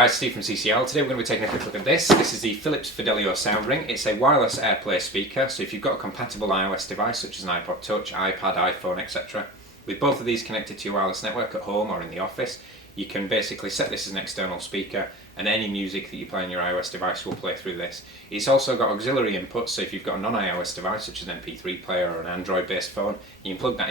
guys, Steve from CCL. Today we're going to be taking a quick look at this. This is the Philips Fidelio SoundRing. It's a wireless AirPlay speaker, so if you've got a compatible iOS device such as an iPod Touch, iPad, iPhone, etc. with both of these connected to your wireless network at home or in the office, you can basically set this as an external speaker and any music that you play on your iOS device will play through this. It's also got auxiliary inputs, so if you've got a non-iOS device such as an MP3 player or an Android based phone, you can plug that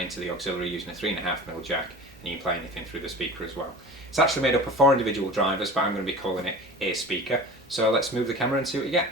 into the auxiliary using a 3.5mm jack and you can play anything through the speaker as well. It's actually made up of 4 individual drivers, but I'm going to be calling it a speaker. So let's move the camera and see what you get.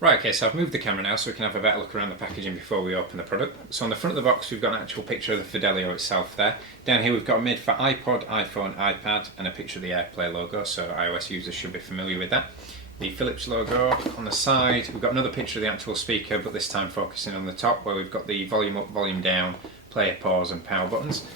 Right, okay, so I've moved the camera now so we can have a better look around the packaging before we open the product. So on the front of the box we've got an actual picture of the Fidelio itself there. Down here we've got a made for iPod, iPhone, iPad and a picture of the AirPlay logo, so iOS users should be familiar with that. The Philips logo on the side, we've got another picture of the actual speaker, but this time focusing on the top where we've got the volume up, volume down, play, pause and power buttons.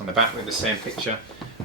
On the back with the same picture.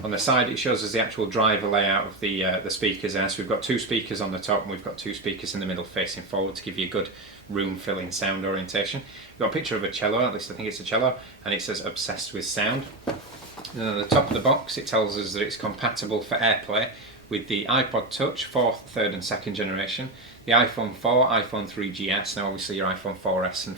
On the side it shows us the actual driver layout of the speakers there. So we've got 2 speakers on the top and we've got 2 speakers in the middle facing forward to give you a good room filling sound orientation. We've got a picture of a cello, at least I think it's a cello, and it says obsessed with sound. And at the top of the box it tells us that it's compatible for AirPlay with the iPod Touch 4th, 3rd and 2nd generation, the iPhone 4, iPhone 3GS, now obviously your iPhone 4S and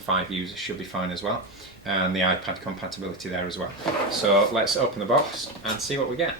5 users should be fine as well, and the iPad compatibility there as well. So let's open the box and see what we get.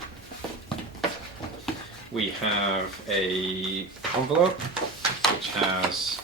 We have a envelope which has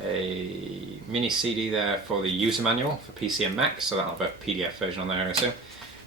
a mini CD there for the user manual for PC and Mac, so that'll have a PDF version on there I assume.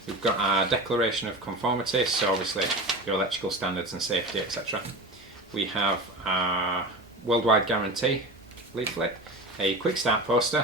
We've got our declaration of conformity, so obviously your electrical standards and safety, etc. We have our worldwide guarantee leaflet, a quick start poster,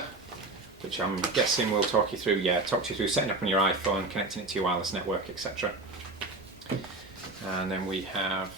which I'm guessing will talk you through, talks you through setting up on your iPhone, connecting it to your wireless network, etc. And then we have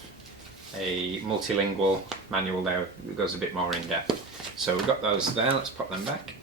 a multilingual manual there that goes a bit more in depth. So we've got those there, let's pop them back.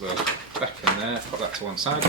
Those back in there, put that to one side.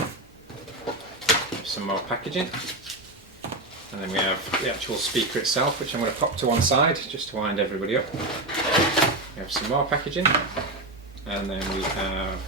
Some more packaging, and then we have the actual speaker itself, which I'm going to pop to one side just to wind everybody up. We have some more packaging, and then we have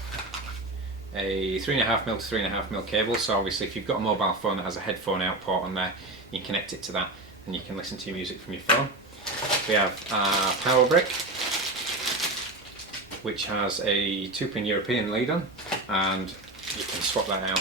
a 3.5mm to 3.5mm cable, so obviously if you've got a mobile phone that has a headphone out port on there, you can connect it to that and you can listen to your music from your phone. We have our power brick, which has a 2-pin European lead on, and you can swap that out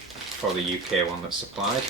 for the UK one that's supplied,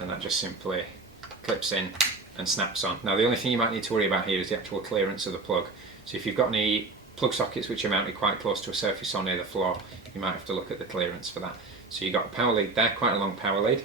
and that just simply clips in and snaps on. Now the only thing you might need to worry about here is the actual clearance of the plug, so if you've got any plug sockets which are mounted quite close to a surface or near the floor, you might have to look at the clearance for that. So you've got a power lead there, quite a long power lead,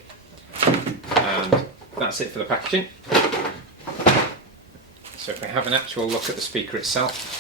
and that's it for the packaging. So if we have an actual look at the speaker itself,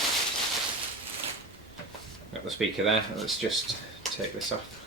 got the speaker there, let's just take this off.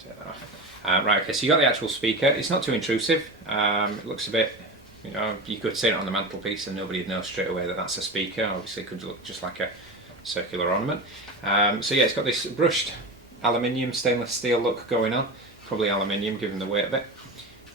Take that off. Right, okay, so you got the actual speaker. It's not too intrusive. It looks a bit, you could sit it on the mantelpiece and nobody would know straight away that that's a speaker. Obviously it could look just like a circular ornament. So yeah, it's got this brushed aluminium stainless steel look going on, probably aluminium given the weight of it.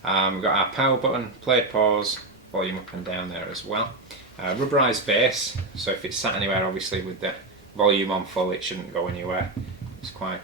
We've got our power button, play, pause, volume up and down there as well. Rubberized base, so if it's sat anywhere obviously with the volume on full it shouldn't go anywhere. It's quite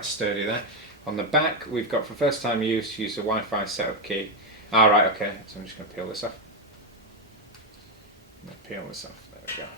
sturdy there. On the back we've got, for first time use the Wi-Fi setup key. Right, okay, so I'm just going to peel this off. There we go.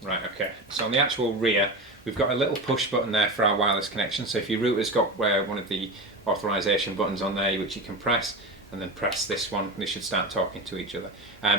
Right, okay, so on the actual rear we've got a little push button there for our wireless connection, so if your router's got one of the authorization buttons on there which you can press, and then press this one, they should start talking to each other.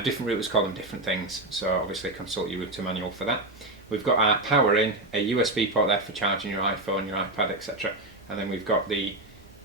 Different routers call them different things, so obviously consult your router manual for that. We've got our power in, a USB port there for charging your iPhone, your iPad, etc. And then we've got the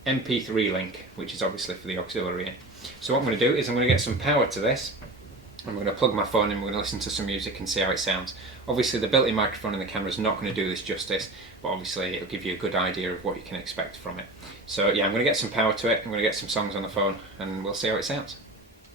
MP3 link, which is obviously for the auxiliary in. So what I'm going to do is I'm going to get some power to this. I'm going to plug my phone in, we're going to listen to some music and see how it sounds. Obviously the built-in microphone in the camera is not going to do this justice, but obviously it'll give you a good idea of what you can expect from it. So yeah, I'm going to get some power to it, I'm going to get some songs on the phone and we'll see how it sounds.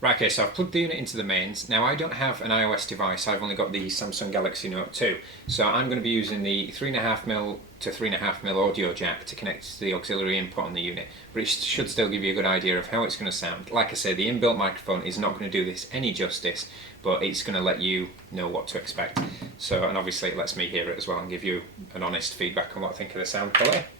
Right, okay, so I've plugged the unit into the mains. Now I don't have an iOS device, I've only got the Samsung Galaxy Note 2. So I'm going to be using the 3.5mm to 3.5mm audio jack to connect to the auxiliary input on the unit. But it should still give you a good idea of how it's going to sound. Like I say, the inbuilt microphone is not going to do this any justice, but it's going to let you know what to expect. So, and obviously it lets me hear it as well and give you an honest feedback on what I think of the sound quality.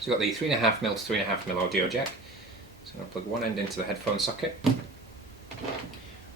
So we've got the 3.5mm to 3.5mm audio jack. So I'm going to plug one end into the headphone socket,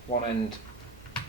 one end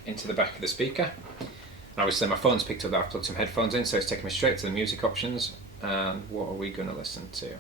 into the back of the speaker, and obviously my phone's picked up that I've plugged some headphones in, so it's taken me straight to the music options. And what are we going to listen to?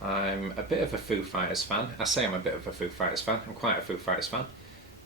I'm a bit of a Foo Fighters fan. I say I'm a bit of a Foo Fighters fan. I'm quite a Foo Fighters fan.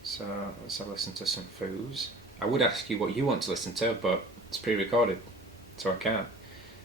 So let's have a listen to some Foos. I would ask you what you want to listen to, but it's pre-recorded, so I can't.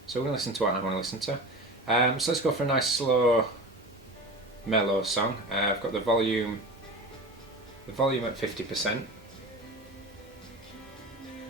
So we're going to listen to what I want to listen to. So let's go for a nice slow, mellow song. I've got the volume at 50%.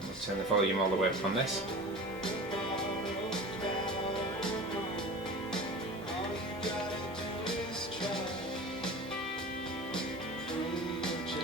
We'll turn the volume all the way up on this.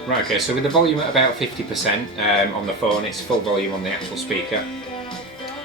Right, okay, so with the volume at about 50% on the phone, it's full volume on the actual speaker.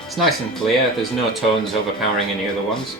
It's nice and clear, there's no tones overpowering any other ones.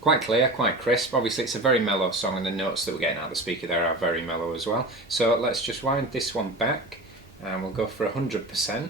Quite clear, quite crisp. Obviously it's a very mellow song and the notes that we're getting out of the speaker there are very mellow as well. So let's just wind this one back and we'll go for 100%.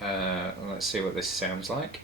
And let's see what this sounds like.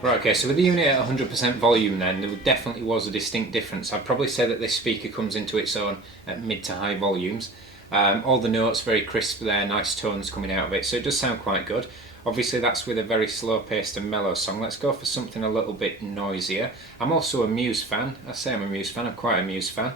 Right, okay, so with the unit at 100% volume then, there definitely was a distinct difference. I'd probably say that this speaker comes into its own at mid to high volumes. All the notes very crisp there, nice tones coming out of it, so it does sound quite good. Obviously that's with a very slow paced and mellow song. Let's go for something a little bit noisier. I'm also a Muse fan. I say I'm a Muse fan, I'm quite a Muse fan.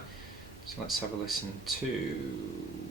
So let's have a listen to...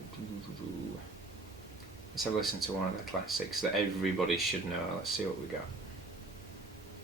Let's have a listen to one of the classics that everybody should know. Let's see what we got.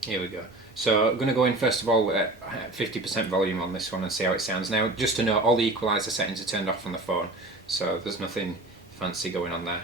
Here we go. So I'm going to go in first of all at 50% volume on this one and see how it sounds. Now, just to note, all the equaliser settings are turned off on the phone, so there's nothing fancy going on there.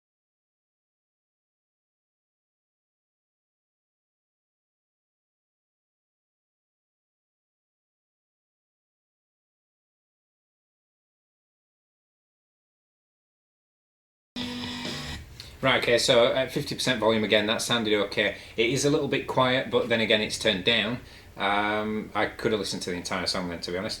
Right, okay, so at 50% volume again, that sounded okay. It is a little bit quiet, but then again it's turned down. I could have listened to the entire song then, to be honest.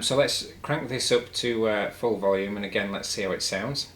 So let's crank this up to full volume, and again let's see how it sounds.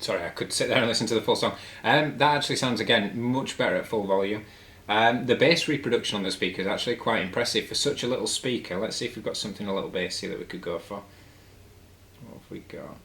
Sorry, I could sit there and listen to the full song. That actually sounds, again, much better at full volume. The bass reproduction on the speaker is actually quite impressive for such a little speaker. Let's see if we've got something a little bassy that we could go for. What have we got?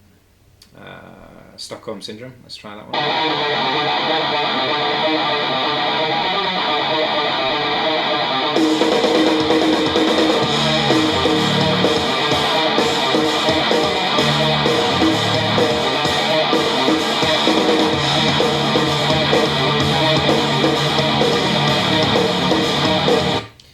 Stockholm Syndrome. Let's try that one.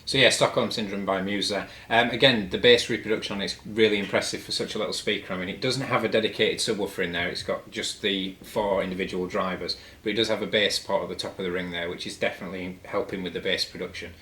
So yeah, Stockholm Syndrome by Muse there. Again, the bass reproduction on it is really impressive for such a little speaker. I mean, it doesn't have a dedicated subwoofer in there, it's got just the 4 individual drivers, but it does have a bass part at the top of the ring there, which is definitely helping with the bass production.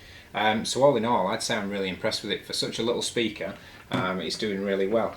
So all in all, I'd say I'm really impressed with it. For such a little speaker, it's doing really well.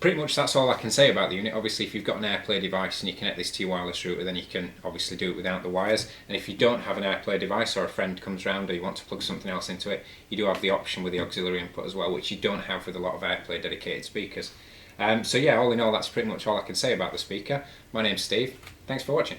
Pretty much that's all I can say about the unit. Obviously, if you've got an AirPlay device and you connect this to your wireless router, then you can obviously do it without the wires. And if you don't have an AirPlay device, or a friend comes round or you want to plug something else into it, you do have the option with the auxiliary input as well, which you don't have with a lot of AirPlay dedicated speakers. So yeah, all in all, that's pretty much all I can say about the speaker. My name's Steve. Thanks for watching.